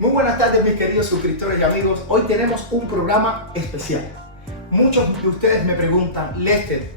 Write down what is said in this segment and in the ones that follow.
Muy buenas tardes, mis queridos suscriptores y amigos. Hoy tenemos un programa especial. Muchos de ustedes me preguntan, Lester,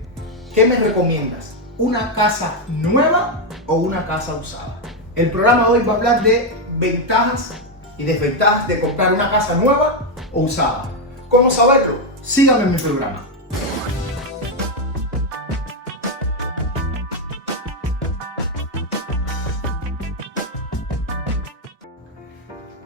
¿qué me recomiendas? ¿Una casa nueva o una casa usada? El programa de hoy va a hablar de ventajas y desventajas de comprar una casa nueva o usada. ¿Cómo saberlo? Síganme en mi programa.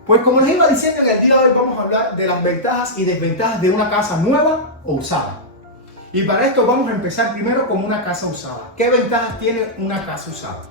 Pues como les iba diciendo, en el día de hoy vamos a hablar de las ventajas y desventajas de una casa nueva o usada. Y para esto vamos a empezar primero con una casa usada. ¿Qué ventajas tiene una casa usada?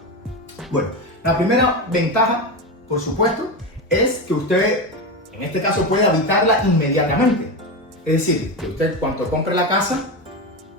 Bueno, la primera ventaja, por supuesto, es que usted, en este caso, puede habitarla inmediatamente. Es decir, que usted cuando compre la casa,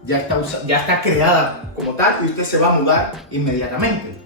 ya está creada como tal y usted se va a mudar inmediatamente.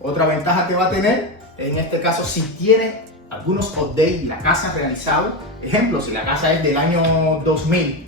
Otra ventaja que va a tener, en este caso, si tiene algunos updates y la casa realizado, ejemplo, si la casa es del año 2000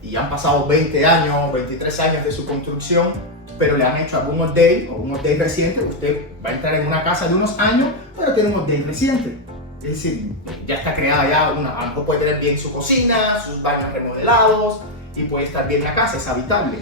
y han pasado 20 años, 23 años de su construcción, pero le han hecho algún update o un update reciente, usted va a entrar en una casa de unos años, pero tiene un update reciente. Es decir, ya está creada ya, a lo mejor puede tener bien su cocina, sus baños remodelados y puede estar bien la casa, es habitable.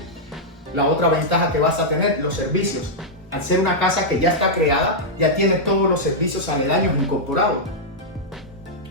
La otra ventaja que vas a tener, los servicios. Al ser una casa que ya está creada, ya tiene todos los servicios aledaños incorporados.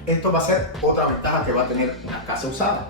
Esto va a ser otra ventaja que va a tener una casa usada.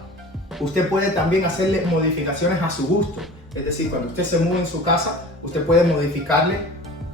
Usted puede también hacerle modificaciones a su gusto. Es decir, cuando usted se mude en su casa, usted puede modificarle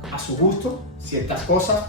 a su gusto ciertas cosas,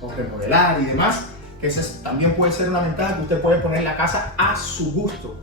o remodelar y demás, que también puede ser una ventaja, que usted puede poner la casa a su gusto.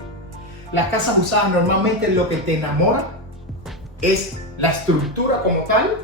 Las casas usadas normalmente lo que te enamora es la estructura como tal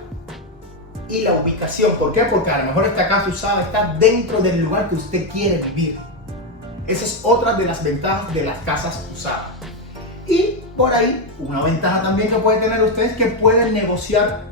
y la ubicación. ¿Por qué? Porque a lo mejor esta casa usada está dentro del lugar que usted quiere vivir. Esa es otra de las ventajas de las casas usadas. Y por ahí, una ventaja también que puede tener usted es que pueden negociar,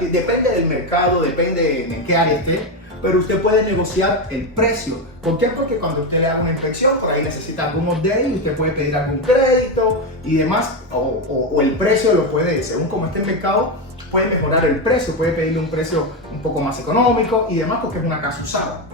depende del mercado, depende en qué área esté, pero usted puede negociar el precio. ¿Por qué? Porque cuando usted le haga una inspección, por ahí necesita algún update y usted puede pedir algún crédito y demás, o el precio lo puede, según como esté el mercado, puede mejorar el precio, puede pedirle un precio un poco más económico y demás porque es una casa usada.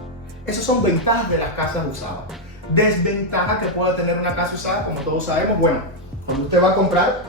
Esas son ventajas de las casas usadas. Desventajas que pueda tener una casa usada, como todos sabemos, bueno, cuando usted va a comprar,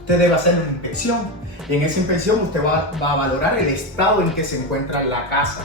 usted debe hacer una inspección y en esa inspección usted va a valorar el estado en que se encuentra la casa.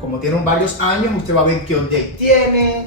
Como tienen varios años, usted va a ver qué update tiene,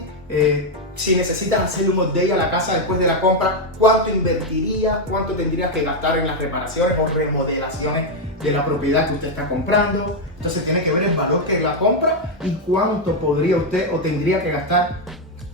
si necesitan hacerle un update a la casa después de la compra, cuánto invertiría, cuánto tendría que gastar en las reparaciones o remodelaciones de la propiedad que usted está comprando. Entonces tiene que ver el valor que la compra y cuánto podría usted o tendría que gastar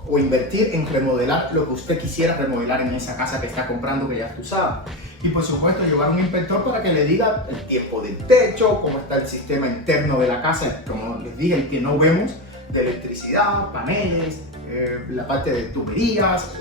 o invertir en remodelar lo que usted quisiera remodelar en esa casa que está comprando, que ya está usada. Y por supuesto llevar un inspector para que le diga el tiempo del techo, cómo está el sistema interno de la casa, como les dije, el que no vemos, de electricidad, paneles, la parte de tuberías,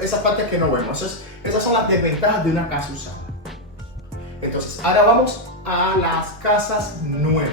esas partes que no vemos. Esas son las desventajas de una casa usada. Entonces, ahora vamos a las casas nuevas.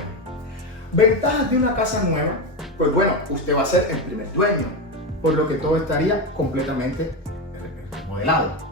Ventajas de una casa nueva, pues bueno, usted va a ser el primer dueño, por lo que todo estaría completamente remodelado.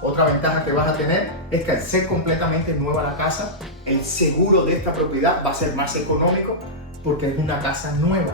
Otra ventaja que vas a tener es que al ser completamente nueva la casa, el seguro de esta propiedad va a ser más económico porque es una casa nueva.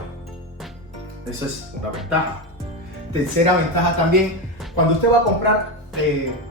Eso es una ventaja. Tercera ventaja también, cuando usted va a comprar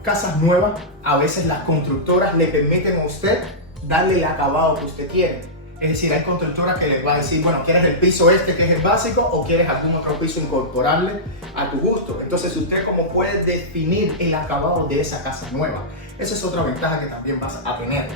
casas nuevas, a veces las constructoras le permiten a usted darle el acabado que usted quiere. Es decir, hay constructoras que les va a decir, bueno, ¿quieres el piso este que es el básico o quieres algún otro piso incorporable a tu gusto? Entonces usted como puede definir el acabado de esa casa nueva. Esa es otra ventaja que también vas a tener.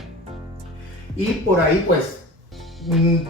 Y por ahí pues en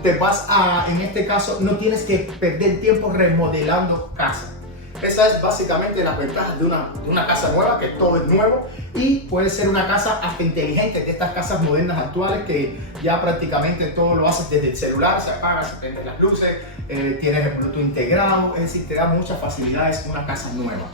este caso no tienes que perder tiempo remodelando casa. Esa es básicamente las ventajas de una casa nueva, que todo es nuevo y puede ser una casa hasta inteligente, de estas casas modernas actuales que ya prácticamente todo lo haces desde el celular, se apaga, se prenden las luces, tienes el Bluetooth integrado, es decir, te da muchas facilidades una casa nueva.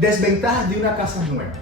Desventajas de una casa nueva.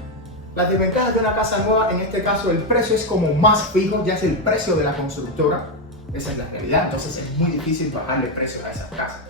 Las desventajas de una casa nueva, en este caso el precio es como más fijo, ya es el precio de la constructora, esa es la realidad, entonces es muy difícil bajarle el precio a esas casas.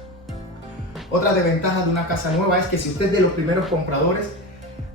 Otra desventaja de una casa nueva es que si usted es de los primeros compradores,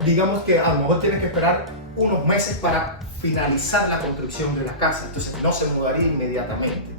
digamos que a lo mejor tiene que esperar unos meses para finalizar la construcción de la casa, entonces no se mudaría inmediatamente.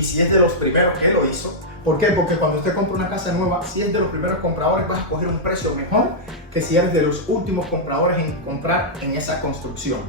y si es de los primeros que lo hizo. ¿Por qué? Porque cuando usted compra una casa nueva, si es de los primeros compradores, vas a coger un precio mejor que si eres de los últimos compradores en comprar en esa construcción.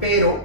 Pero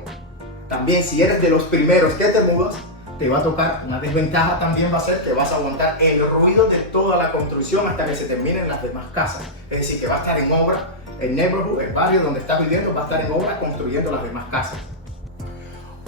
también si eres de los primeros que te mudas, te va a tocar una desventaja, también va a ser que vas a aguantar el ruido de toda la construcción hasta que se terminen las demás casas. Es decir, que va a estar en obra, el neighborhood, el barrio donde estás viviendo, va a estar en obra construyendo las demás casas.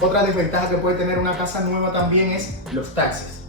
Otra desventaja que puede tener una casa nueva también es los taxes.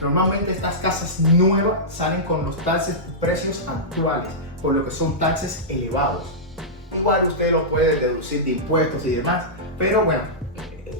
Normalmente estas casas nuevas salen con los taxes precios actuales, por lo que son taxes elevados. Igual usted los puede deducir de impuestos y demás, pero bueno,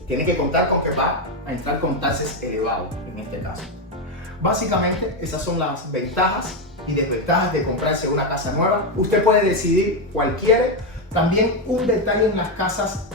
tiene que contar con que va a entrar con taxes elevados en este caso. Básicamente esas son las ventajas y desventajas de comprarse una casa nueva. Usted puede decidir cuál quiere. También un detalle en las casas,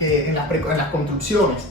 en las construcciones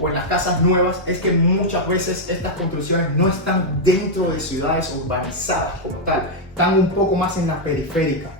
o en las casas nuevas, es que muchas veces estas construcciones no están dentro de ciudades urbanizadas como tal, están un poco más en la periférica.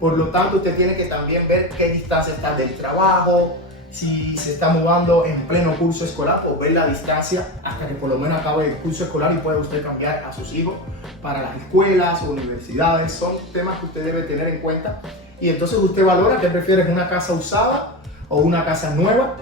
Por lo tanto, usted tiene que también ver qué distancia está del trabajo. Si se está mudando en pleno curso escolar, pues ver la distancia hasta que por lo menos acabe el curso escolar y pueda usted cambiar a sus hijos para las escuelas o universidades. Son temas que usted debe tener en cuenta. Y entonces usted valora qué prefiere, una casa usada o una casa nueva,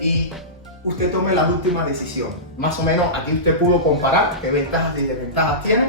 y usted tome la última decisión. Más o menos aquí usted pudo comparar qué ventajas y desventajas tienen.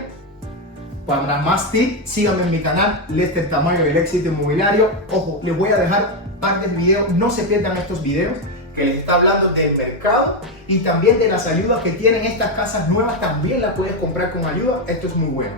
Para más tips, síganme en mi canal Lester Tamayo del Éxito Inmobiliario. Ojo, les voy a dejar partes de videos, no se pierdan estos videos que les está hablando del mercado y también de las ayudas que tienen estas casas nuevas. También las puedes comprar con ayuda, esto es muy bueno.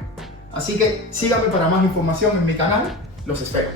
Así que síganme para más información en mi canal, los espero.